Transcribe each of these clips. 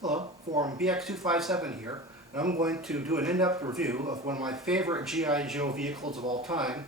Hello, Forum BX257 here, and I'm going to do an in-depth review of one of my favorite G.I. Joe vehicles of all time,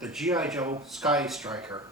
the G.I. Joe SkyStriker.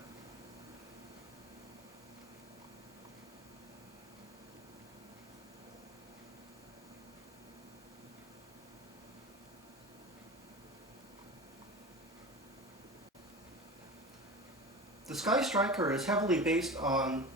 The SkyStriker is heavily based on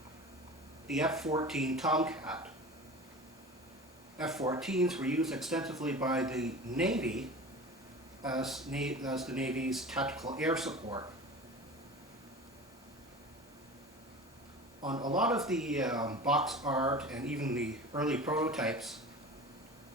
the F-14 Tomcat. F-14s were used extensively by the Navy as the Navy's tactical air support. On a lot of the box art and even the early prototypes,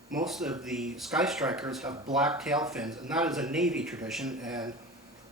most of the SkyStrikers have black tail fins, and that is a Navy tradition, and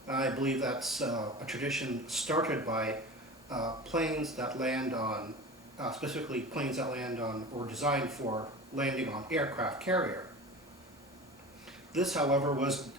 I believe that's a tradition started by planes that land on, specifically planes that land on or designed for landing on aircraft carrier. This, however, was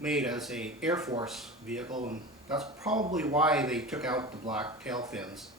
made as a Air Force vehicle, and that's probably why they took out the black tail fins,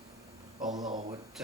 although it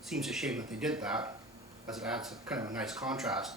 seems a shame that they did that, as it adds kind of a nice contrast.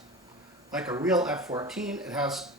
Like a real F-14, it has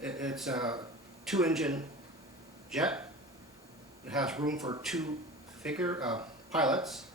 it's a two-engine jet. It has room for two pilots,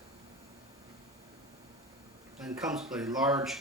and comes with a large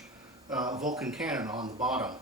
Vulcan cannon on the bottom.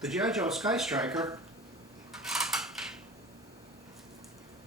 The G.I. Joe SkyStriker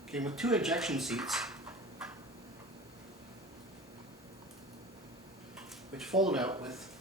came with two ejection seats, which folded out with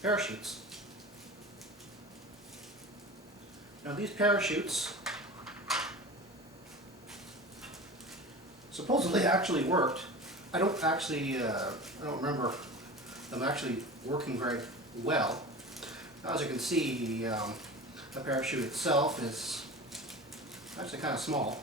parachutes. Now these parachutes supposedly actually worked. I don't remember them actually working very well. As you can see, the parachute itself is actually kind of small.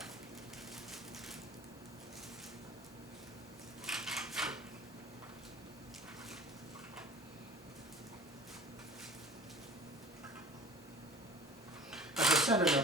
As I said in a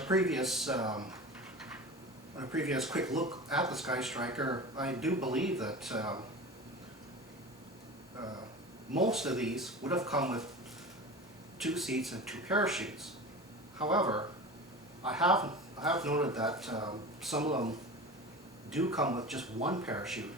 previous quick look at the SkyStriker, I do believe that most of these would have come with two seats and two parachutes. However, I have noted that some of them do come with just one parachute.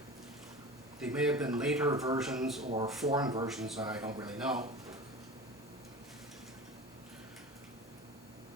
They may have been later versions or foreign versions, I don't really know.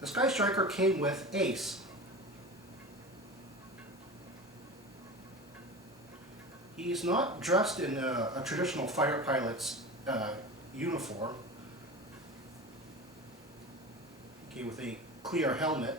The SkyStriker came with Ace. He's not dressed in a traditional fighter pilot's uniform. He came with a clear helmet.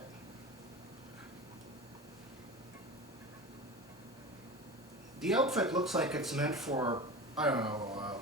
The outfit looks like it's meant for, I don't know,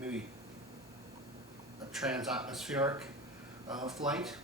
maybe a trans-atmospheric flight.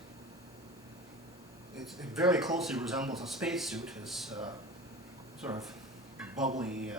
It very closely resembles a spacesuit. His sort of bubbly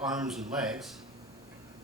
arms and legs.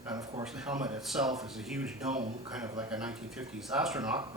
And of course the helmet itself is a huge dome, kind of like a 1950s astronaut,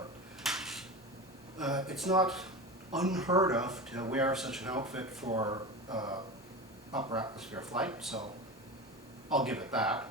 but it's not unheard of to wear such an outfit for upper atmosphere flight, so I'll give it that.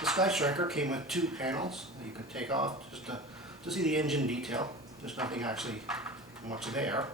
The SkyStriker came with two panels that you could take off just to see the engine detail. There's nothing actually much there.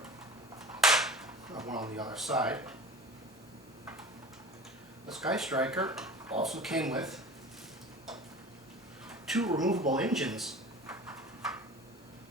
One on the other side. The SkyStriker also came with two removable engines,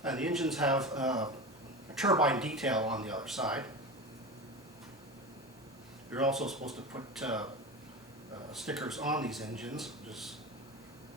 and the engines have a turbine detail on the other side. You're also supposed to put stickers on these engines, which is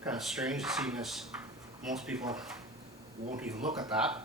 kind of strange, seeing as most people won't even look at that.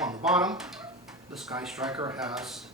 On the bottom, the SkyStriker has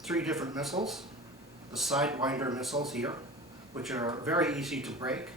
three different missiles. The Sidewinder missiles here, which are very easy to break.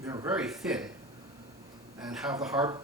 They're very thin, and have the hard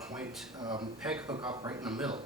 point peg hook up right in the middle.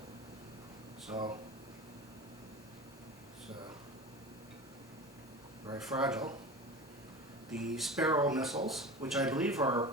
So it's very fragile. The Sparrow missiles, which I believe are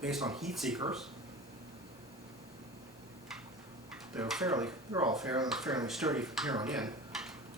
based on heat seekers, they're all fairly sturdy from here on in.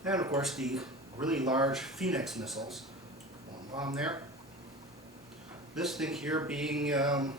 And of course the really large Phoenix missiles on there. This thing here being the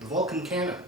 Vulcan cannon.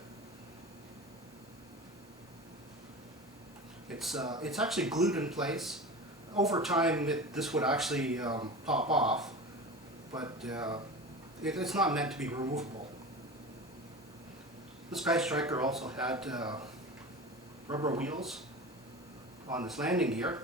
It's actually glued in place. Over time, this would actually pop off, but it's not meant to be removable. The SkyStriker also had rubber wheels on this landing gear,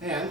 and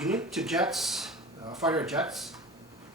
unique to jets, fighter jets,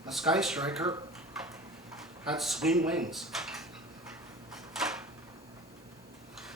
a SkyStriker had swing wings.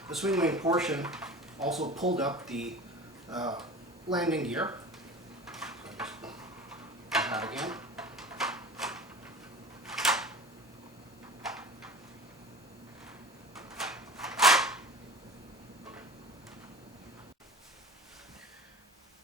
The swing wing portion also pulled up the landing gear. So just do that again.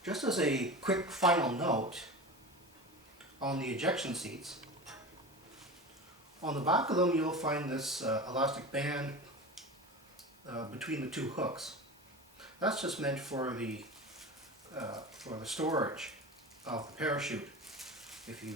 Just as a quick final note on the ejection seats, on the back of them you'll find this elastic band between the two hooks. That's just meant for the storage of the parachute. If you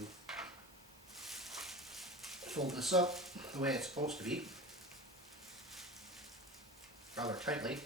fold this up the way it's supposed to be, rather tightly,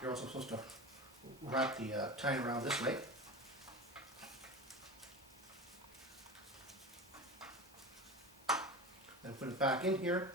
you're also supposed to wrap the tie around this way. Then put it back in here,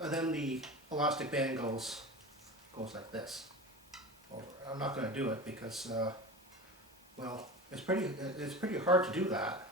and then the elastic band goes like this. Over. I'm not going to do it because, well, it's pretty hard to do that.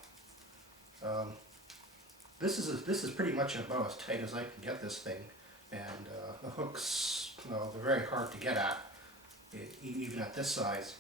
This is pretty much about as tight as I can get this thing, and the hooks, well, they're very hard to get at, even at this size.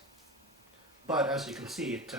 But as you can see, it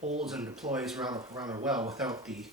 holds and deploys rather well without the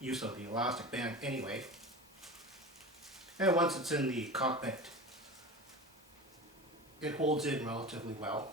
use of the elastic band anyway. And once it's in the cockpit, it holds in relatively well,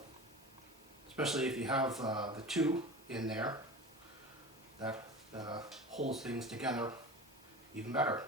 especially if you have the two in there. That holds things together even better.